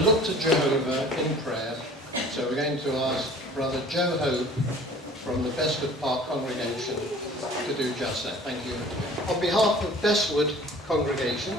look to Jehovah in prayer. So we're going to ask Brother Joe Hope from the Bestwood Park congregation to do just that. Thank you. On behalf of Bestwood congregation,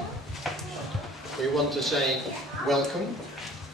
we want to say welcome.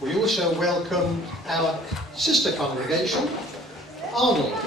We also welcome our sister congregation, Arnold.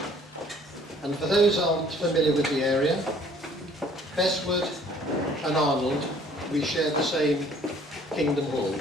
And for those who aren't familiar with the area, Bestwood and Arnold, we share the same Kingdom Hall.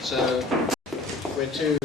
So we're two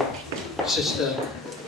sister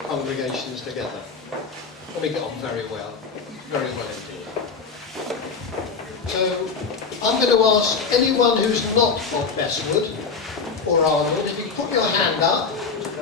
congregations together. And we get on very well indeed. So I'm going to ask anyone who's not of Bestwood or Arnold, if you put your hand up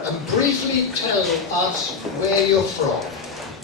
and briefly tell us where you're from.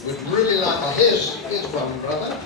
We'd really like, oh, here's one brother.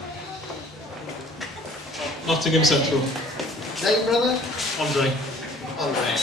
Nottingham Central. Name, brother? Andre. Andre.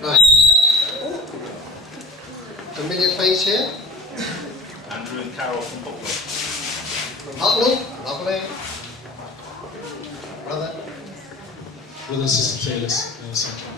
Right. Familiar face here? Andrew and Carol from Buckland. From Hucknall? Lovely. Brother? Brother and Sister Taylor's Central.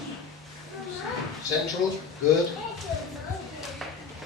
Central, good.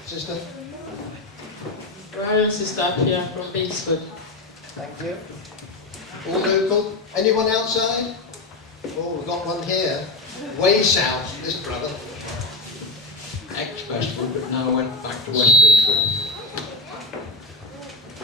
Sister? Brother and Sister Apia from BESTWOOD. Thank you. All local. Anyone outside? Oh, we've got one here. Way south, this brother. Ex-Bestwood, but now went back to West Bridgeford.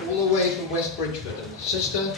All the way from West Bridgeford. And sister?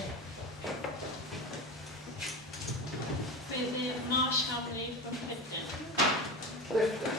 With the Marsh family from Clifton. Clifton.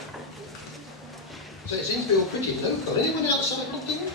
So it seems to be all pretty local. Anyone outside Nottingham?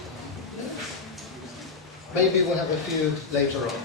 No? Maybe we'll have a few later on.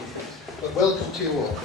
But welcome to you all.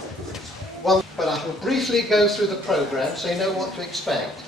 But I will briefly go through the programme so you know what to expect.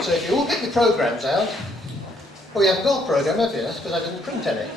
So if you all get your programmes out, oh, you haven't got a programme, have you? That's because I didn't print any.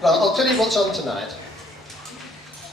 Well, I'll tell you what's on tonight.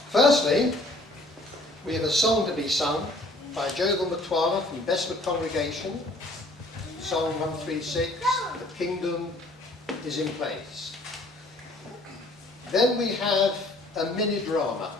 Firstly, we have a song to be sung by Jogo Matwara from Bestwood Congregation. Song 136, The Kingdom is in Place. Then we have a mini drama,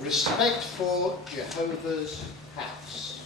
Respect for Jehovah's House.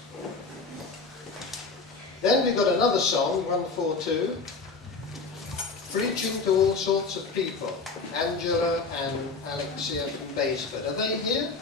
Then we've got another song, 142, Preaching to All Sorts of People, Angela and Alexia from Baseford. Are they here?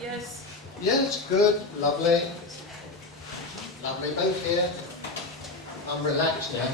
Yes. Yes, good, lovely. Lovely, both here. I'm relaxed now.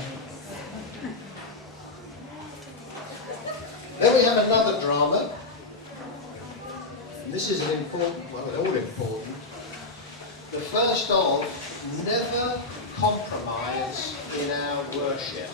Then we have another drama. And this is an important, well, they're all important. The first of, never compromise in our worship.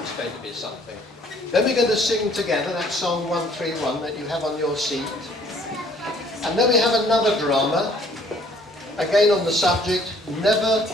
It's going to be something. Then we're going to sing together that song 131 that you have on your seat. And then we have another drama, again on the subject, never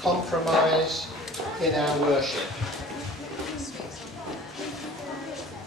compromise in our worship.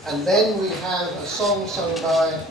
And then we have a song sung by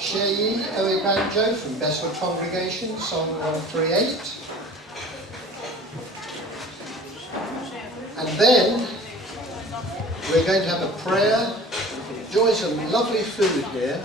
Oyebanjo from Bestwood Congregation, song 138. And then we're going to have a prayer, enjoy some lovely food here.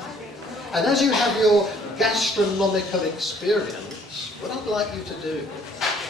And as you have your gastronomical experience, what I'd like you to do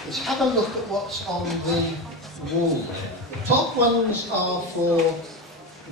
is have a look at what's on the wall there. The top ones are for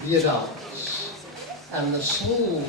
the adults, and the small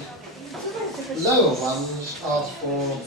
lower ones are for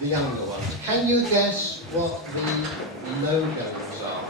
the younger ones. Can you guess what the logos are?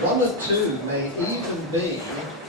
One or two may even be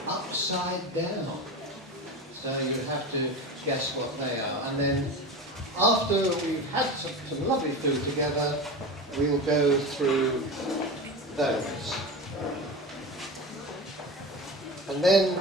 upside down. So you have to guess what they are. And then after we've had some lovely food together, we'll go through those. And then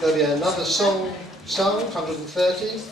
there'll be another song sung, 130,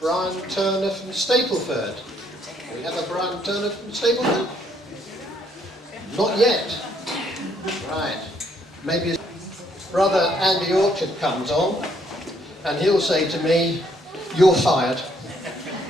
Brian Turner from Stapleford. We have a Brian Turner from Stapleford? Not yet. Right. Maybe Brother Andy Orchard comes on and he'll say to me, "You're fired."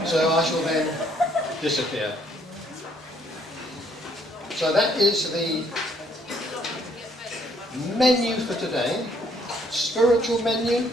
So I shall then disappear. So that is the menu for today. Spiritual menu,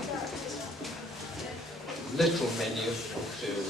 literal menu too.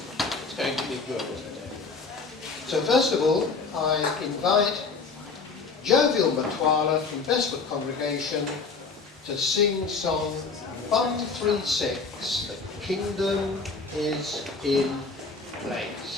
It's going to be good, isn't it? So first of all, I invite Jovial Matwala from Bestwood Congregation to sing song 136, The Kingdom is in Place.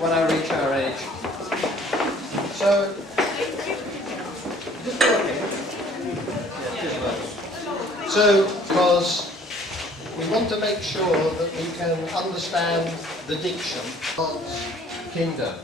When I reach our age. So, is this working? Yeah, it is working. So, because we want to make sure that we can understand the diction of God's kingdom.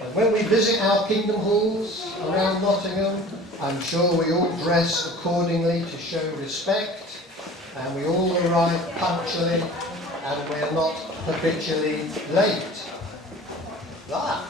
And when we visit our kingdom halls around Nottingham, I'm sure we all dress accordingly to show respect, and we all arrive punctually, and we're not habitually late. But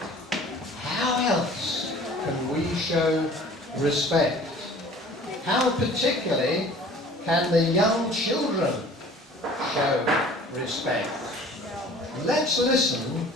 how else can we show respect? How particularly can the young children show respect? Let's listen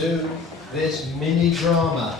to this mini drama.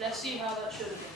Let's see how that should have been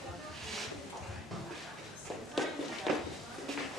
done.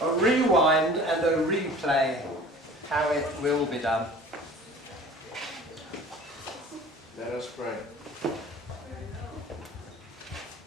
A rewind and a replay, how it will be done. Let us pray.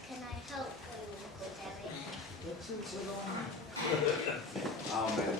Can I help you, Uncle Derek? Amen.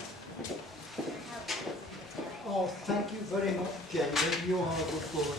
Oh, thank you very much, Jenny. You are a good boy.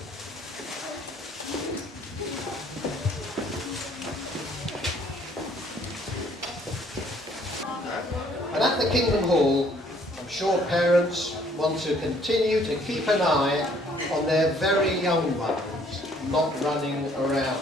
And at the Kingdom Hall, I'm sure parents want to continue to keep an eye on their very young ones not running around.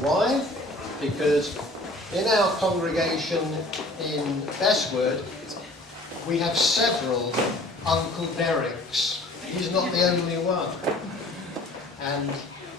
Why? Because in our congregation in Bestwood, we have several Uncle Derricks. He's not the only one. And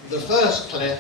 the first clip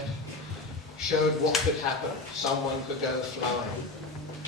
showed what could happen. Someone could go flying.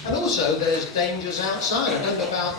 And also there's dangers outside. I don't know about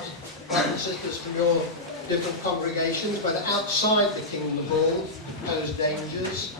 brothers and sisters from your different congregations, but outside the Kingdom Hall pose dangers.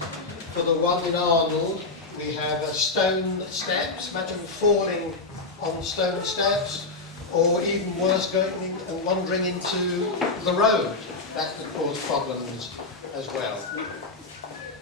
For the one in Arnold, we have stone steps. Imagine falling on stone steps, or even worse, going and wandering into the road. That could cause problems as well.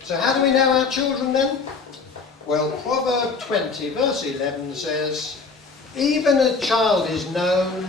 So how do we know our children then? Well, Proverb 20, verse 11 says, even a child is known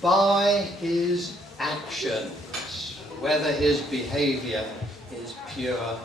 by his actions, whether his behaviour is pure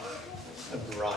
and right.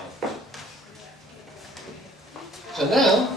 So now,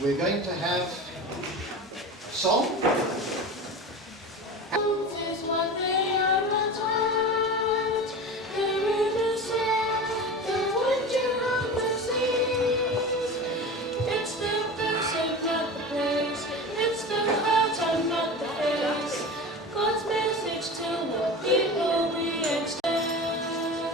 we're going to have song.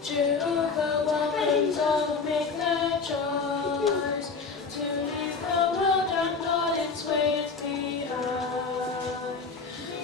Jehovah welcomes all who make their choice to leave the world and all its ways behind.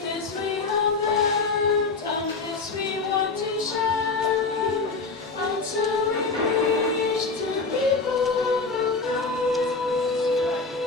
This we have learned, and this we want to share until we reach to people who know.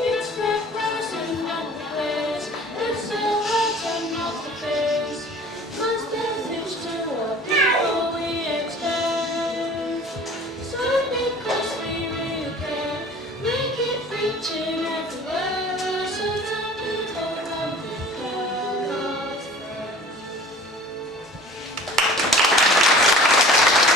It's the person, not the place. It's the heart and not the face. God's message to all people we extend. Reaching everywhere, so that people can become God's friends.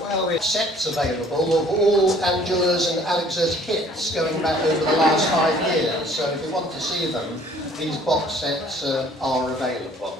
Well, we have sets available of all Angela's and Alex's hits going back over the last 5 years. So if you want to see them, these box sets are available.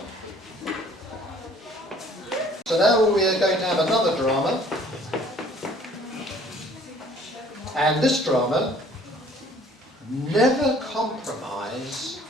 So now we are going to have another drama, and this drama, Never Compromise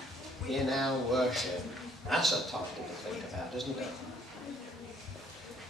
in Our Worship. That's a title to think about, isn't it?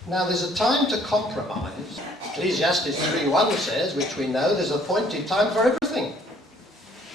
Now there's a time to compromise. Ecclesiastes 3:1 says, which we know, there's an appointed time for everything.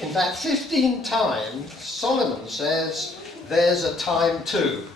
In fact, 15 times Solomon says there's a time too.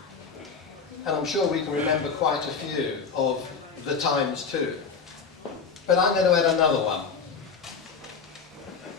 And I'm sure we can remember quite a few of the times too. But I'm going to add another one.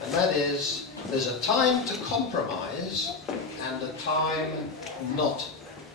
And that is, there's a time to compromise and a time not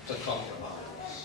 to compromise.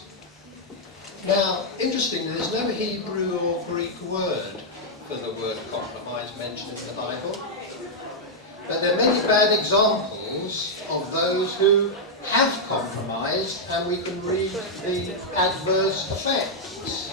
Now, interestingly, there's no Hebrew or Greek word for the word compromise mentioned in the Bible. But there are many bad examples of those who have compromised, and we can read the adverse effects.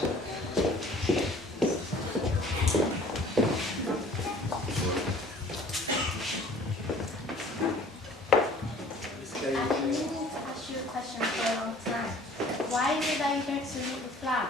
I've been meaning to ask you a question for a long time. Why is it that you don't salute the flag?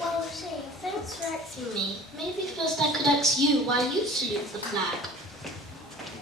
Well, Shay, thanks for asking me. Maybe first I could ask you why you salute the flag.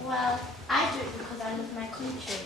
Well, I do it because I love my country.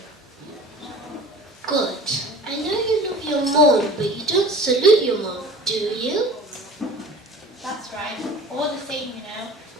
Good. I know you love your mom, but you don't salute your mom, do you? That's right. All the same,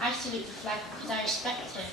I salute the flag because I respect it.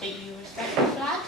Do you respect the flag?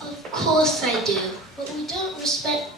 Of course I do, but we don't respect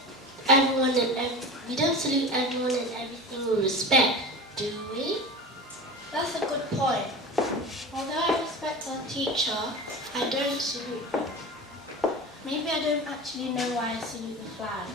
everyone we don't salute everyone and everything with respect, do we? That's a good point. Although I respect our teacher, I don't salute her. Maybe I don't actually know why I salute the flag.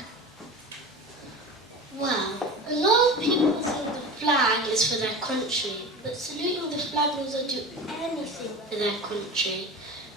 Well, a lot of people think the flag is for their country, but saluting the flag doesn't do anything for their country.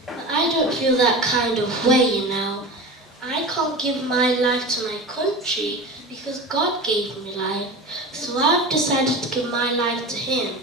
But I don't feel that kind of way, I can't give my life to my country because God gave me life. So I've decided to give my life to him.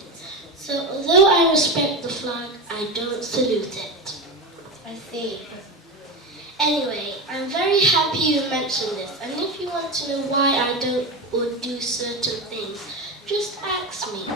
So although I respect the flag, I don't salute it. I see. Anyway, I'm very happy you mentioned this, and if you want to know why I don't or do certain things, just ask me.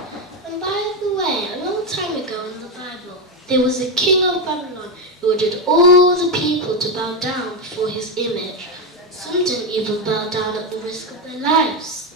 And by the way, a long time ago in the Bible, there was a king of Babylon who ordered all the people to bow down before his image. Some didn't even bow down at the risk of their lives.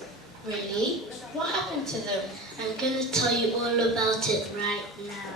Really? What happened to them? I'm going to tell you all about it right now.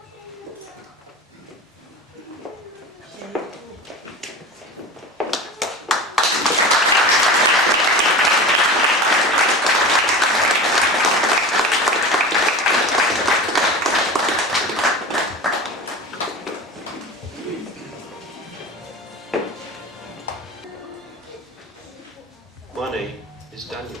My name is Daniel.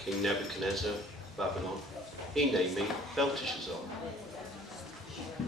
King Nebuchadnezzar of Babylon, he named me Belteshazzar.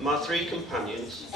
My three companions,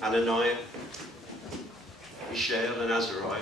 Ananiah, Mishael and Azariah,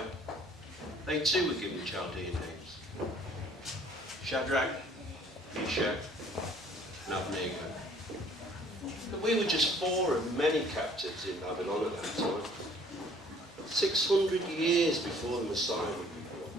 they too were given Chaldean names. Shadrach, Meshach and Abednego. But we were just four of many captives in Babylon at that time. 600 years before the Messiah would be born.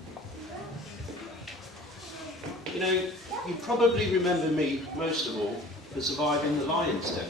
You know, you probably remember me, most of all, for surviving the lion's den.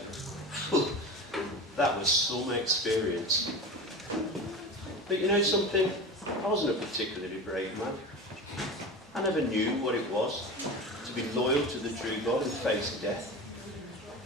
That was some experience. But you know something? I wasn't a particularly brave man. I never knew what it was to be loyal to the true God and face death.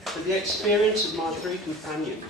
But the experience of my three companions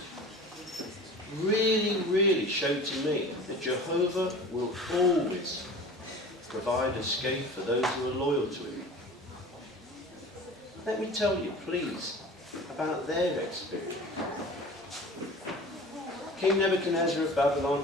really showed to me that Jehovah will always provide escape for those who are loyal to him. Let me tell you, please, about their experience. King Nebuchadnezzar of Babylon,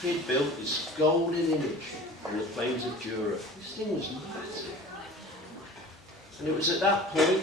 he had built this golden image on the plains of Dura. This thing was massive. And it was at that point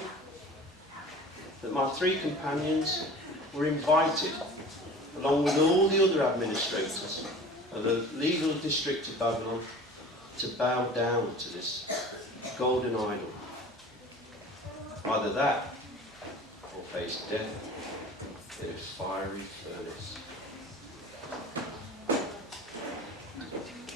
that my three companions were invited, along with all the other administrators of the legal district of Babylon, to bow down to this golden idol. Either that, or face death in a fiery furnace.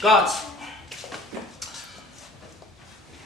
Guards,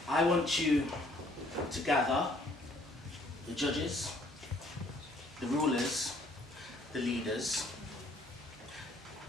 I want you to gather the judges, the rulers, the leaders,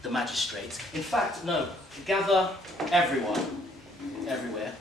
the magistrates. In fact, no, gather everyone, everywhere.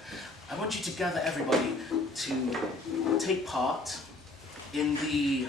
I want you to gather everybody to take part in the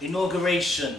inauguration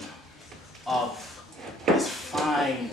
of this fine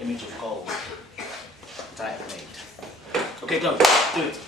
image of gold that I have made. Okay, go, do it.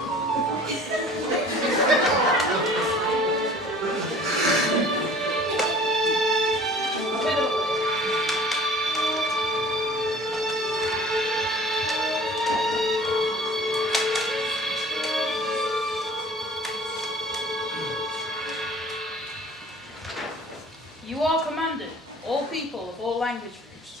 You are commanded, all people of all language groups.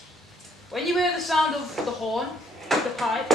When you hear the sound of the horn, the pipe,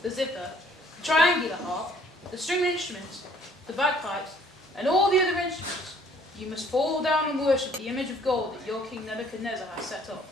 the zither, the triangular harp, the stringed instruments, the bagpipes, and all the other instruments, you must fall down and worship the image of gold that your king Nebuchadnezzar has set up.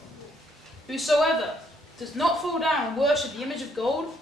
Whosoever does not fall down and worship the image of gold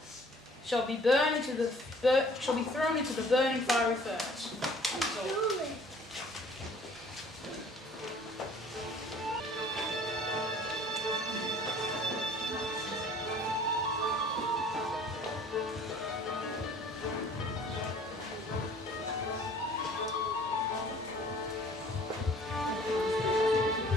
shall be thrown into the burning fiery furnace.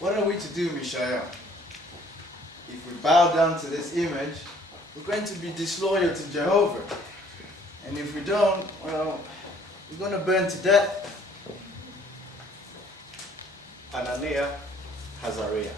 What are we to do, Mishael? If we bow down to this image, we're going to be disloyal to Jehovah. And if we don't, well, we're going to burn to death. Ananiah, Hazariah,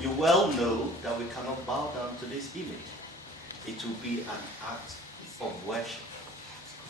you well know that we cannot bow down to this image. It will be an act of worship.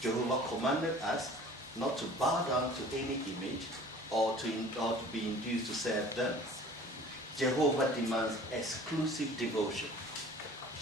Jehovah commanded us not to bow down to any image or to be induced to serve them. Jehovah demands exclusive devotion.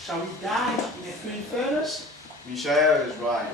Shall we die in a fiery furnace? Mishael is right.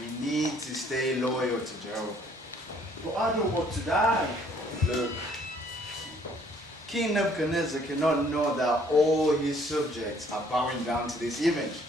We need to stay loyal to Jehovah. But I don't want to die. Look, King Nebuchadnezzar cannot know that all his subjects are bowing down to this image.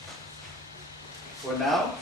For now,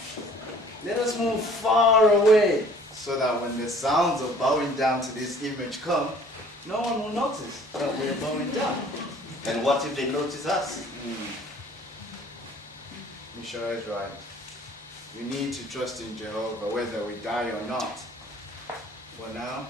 let us move far away so that when the sounds of bowing down to this image come, no one will notice that we are bowing down. And what if they notice us? Mishael is right. We need to trust in Jehovah whether we die or not. For now,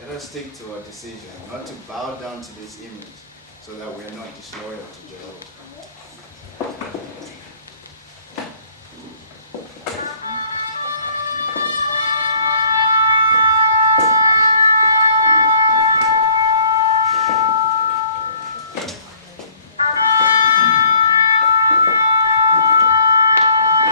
let us stick to our decision not to bow down to this image so that we are not disloyal to Jehovah.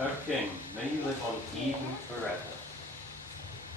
O King, may you live on Eden forever.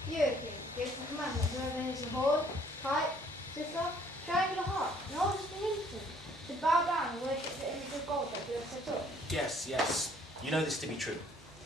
You, King, give the commandment whoever is a horn, pipe, zither, triangular harp, and all the string instruments, to bow down and worship the image of gold that you have set up. Yes, yes. You know this to be true.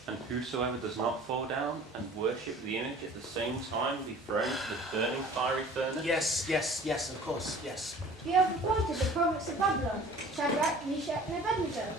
And whosoever does not fall down and worship the image at the same time be thrown into the burning fiery furnace? Yes, yes, yes, of course, yes. You have appointed the prophets of Babylon, Shadrach, Meshach, and Abednego.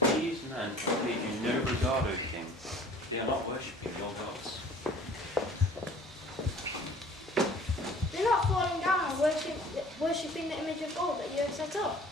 These men have paid you no regard, O King. They are not worshipping your gods. They're not falling down and worshipping the image of gold that you have set up.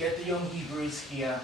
Get the young Hebrews here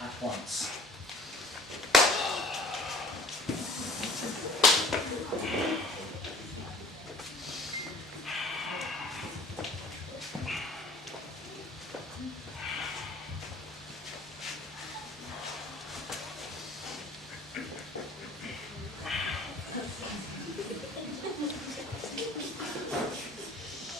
at once.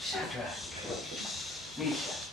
Shadrach, Meshach,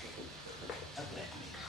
Abednego.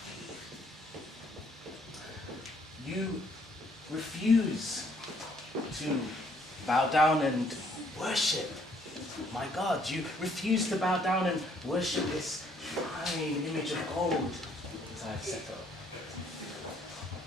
You refuse to bow down and worship my God. You refuse to bow down and worship this fine image of gold that I've set up.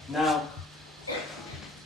Now,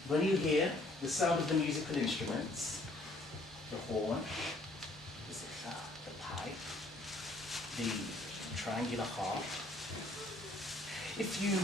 when you hear the sound of the musical instruments, the horn, the zither, the pipe, the triangular harp, if you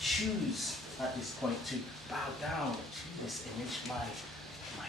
choose at this point to bow down to this image, my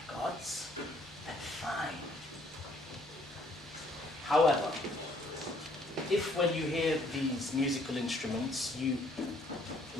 gods, then fine. However, if when you hear these musical instruments you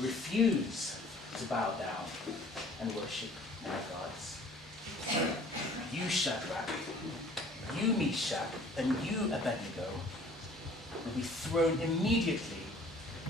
refuse to bow down and worship my gods, you Shadrach, you Meshach, and you Abednego will be thrown immediately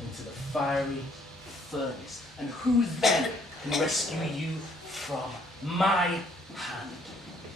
into the fiery furnace. And who then can rescue you from my hand?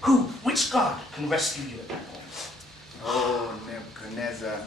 Who? Which God can rescue you at that point? Oh, Nebuchadnezzar,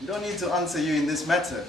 you don't need to answer you in this matter.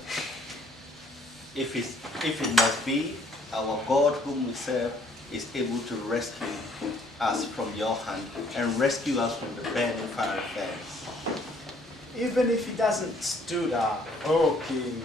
If it must be, our God whom we serve is able to rescue us from your hand and rescue us from the burning fire furnace. Even if he doesn't do that, oh King,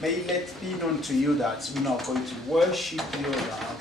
may it let be known to you that we're not going to worship your God,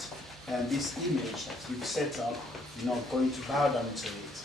and this image that you've set up, you're not going to bow down to it.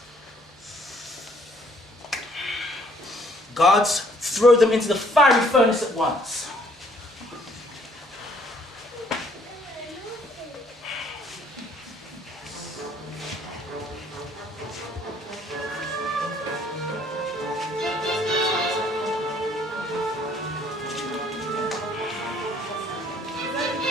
Gods, throw them into the fiery furnace at once.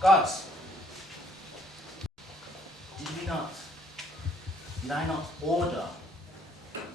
Gods, did I not order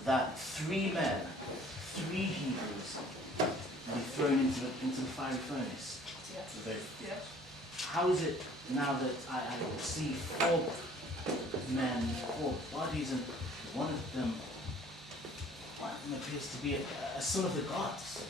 that 3 men, 3 Hebrews, be thrown into the fiery furnace? Yes. How is it now that I see 4 men, 4 bodies, and one of them appears to be a son of the gods?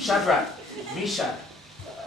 Shadrach, Meshach,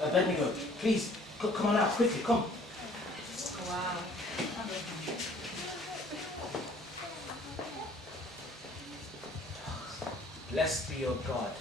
Abednego, please, come on out quickly, come. Wow. Blessed be your God,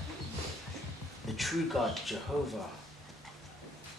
the true God, Jehovah,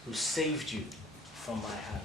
who saved you from my hand.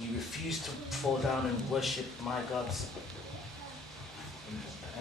You refused to fall down and worship my gods,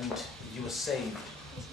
and you were saved.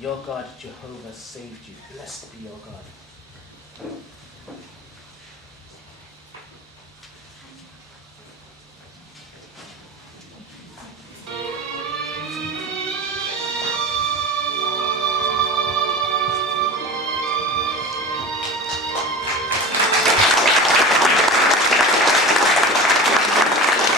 Your God, Jehovah, saved you. Blessed be your God.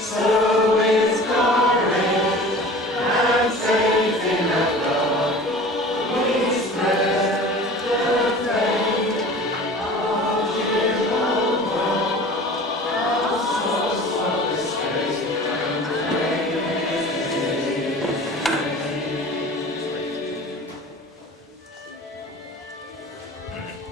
So is God and faith in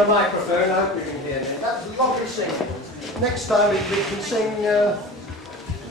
the microphone, I hope you can hear me. That's lovely singing. Next time we can sing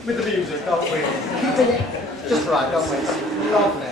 with the music, can't we? Keeping it just right, don't we? Lovely.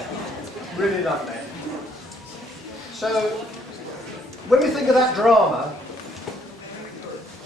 Really lovely. So, when we think of that drama,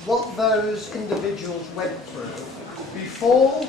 what those individuals went through, before,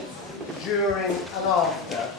during and after,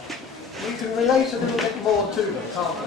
we can relate a little bit more to them, can't we?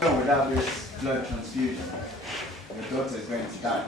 No, without this blood transfusion, your daughter is going to die.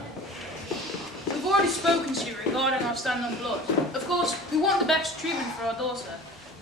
We've already spoken to you regarding our stand on blood. Of course, we want the best treatment for our daughter,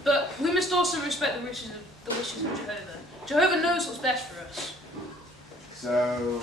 but we must also respect the wishes of Jehovah. Jehovah knows what's best for us. So,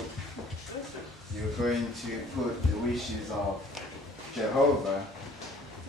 you're going to put the wishes of Jehovah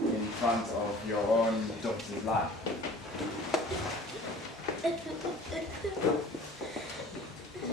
in front of your own daughter's life.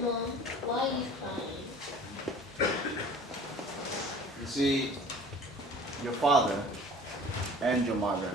Mom, why are you crying? You see, your father and your mother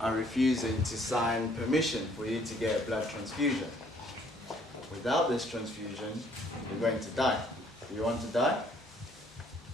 are refusing to sign permission for you to get a blood transfusion. Without this transfusion, you're going to die. Do you want to die?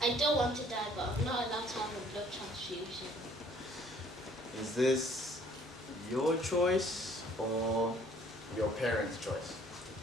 I don't want to die, but I'm not allowed to have a blood transfusion. Is this your choice or your parents' choice?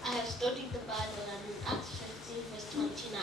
I have studied the Bible, and in Acts 15 verse 29,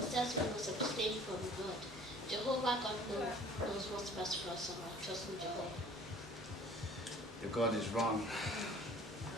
it says we must abstain from blood. Jehovah God knows what's best for us, and I trust in Jehovah. Your God is wrong.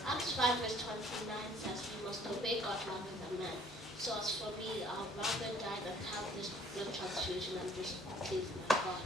Acts 5 verse 29 says we must obey God rather than men. So as for me, I'll rather die than have this blood transfusion and just please my God.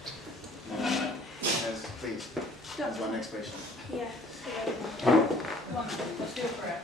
Yes, please. That's my next question. Yeah. Come on, let's do a prayer.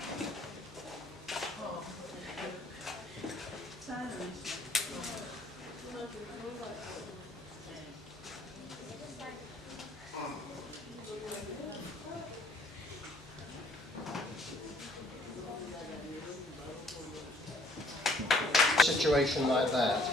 Situation like that,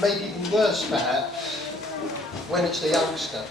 maybe even worse perhaps when it's the youngster.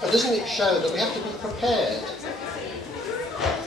But doesn't it show that we have to be prepared?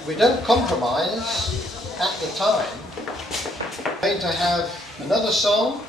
We don't compromise at the time. We're going to have another song.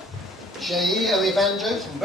Oyebanjo from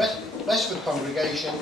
BESTWOOD congregation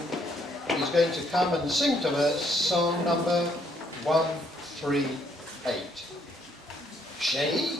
is going to come and sing to us song number 138. Shei.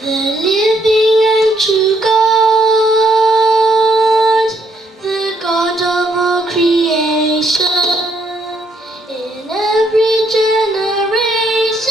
The living and true God, the God of all creation, in every generation,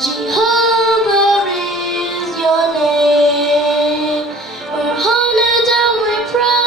Jehovah is your name. We're honored and we're proud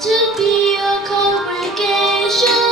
to be your congregation.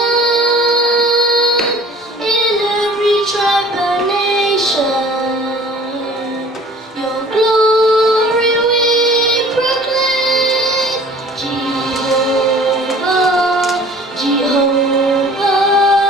Tribe and nation, your glory we proclaim. Jehovah, Jehovah,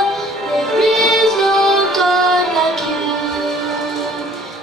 there is no God like you.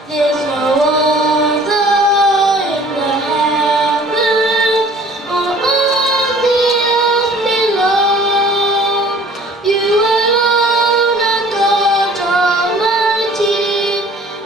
There's no other in the heavens or on the earth below. You alone are God Almighty,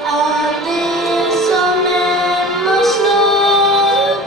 and this all men must know.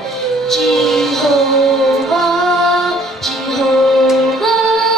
Jehovah, Jehovah,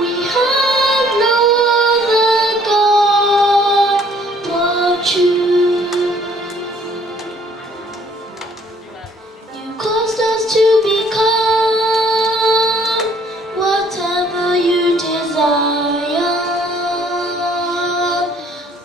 we have no other God but you. You caused us to become whatever you desire,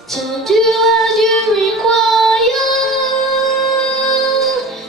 to do as you require.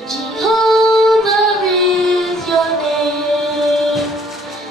Jehovah is your name,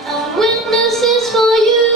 and witnesses for you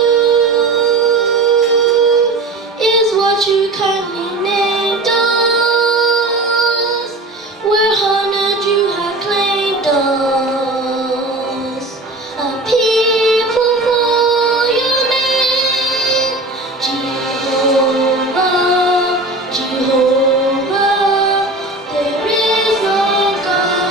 is what you kindly named us. We're honored you have claimed us, a people for your name.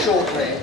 shortly.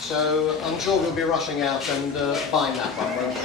So I'm sure we'll be rushing out and buying that one, won't we?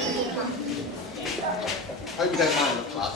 Hope you don't mind the plug.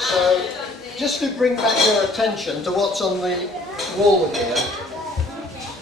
So, just to bring back your attention to what's on the wall here,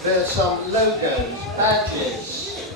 there's some logos, badges.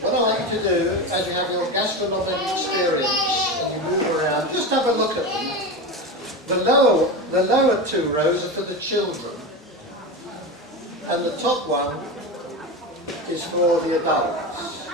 What I like you to do, as you have your gastronomic experience and you move around, just have a look at them. The lower two rows are for the children, and the top one is for the adults.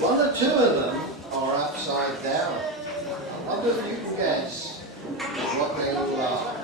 One or two of them are upside down. I wonder if you can guess what they all are.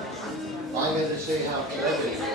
I'm going to see how clever you are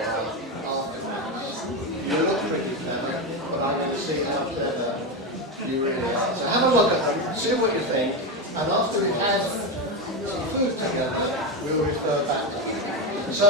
afterwards. You look pretty clever, but I'm going to see how clever you really are. So have a look at them, see what you think, and after we've had some food together, we'll refer back to them. So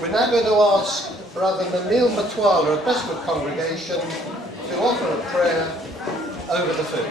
we're now going to ask Brother Namil Matwala of Bestwood Congregation to offer a prayer over the food.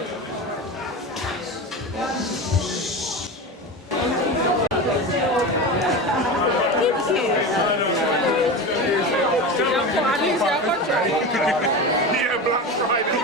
Yeah, Black Friday.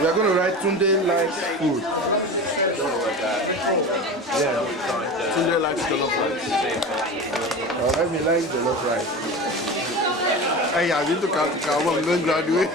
We are going to write Tunde likes food. Yeah. Tunde likes jollof rice. Let me like jollof rice. Hey, I've been to Calcutta. I'm going to graduate.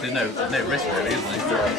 There's no risk really, isn't there?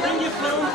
Bring your phone,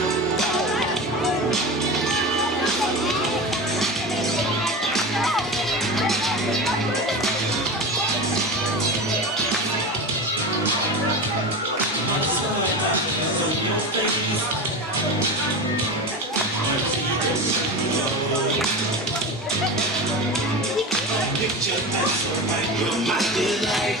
You're my delight.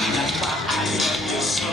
That's why I love you so.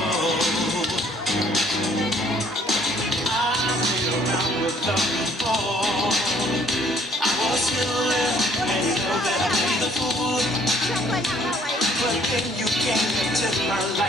I've been around with love before. I was feeling and you know that I played the fool. But then you came into my life.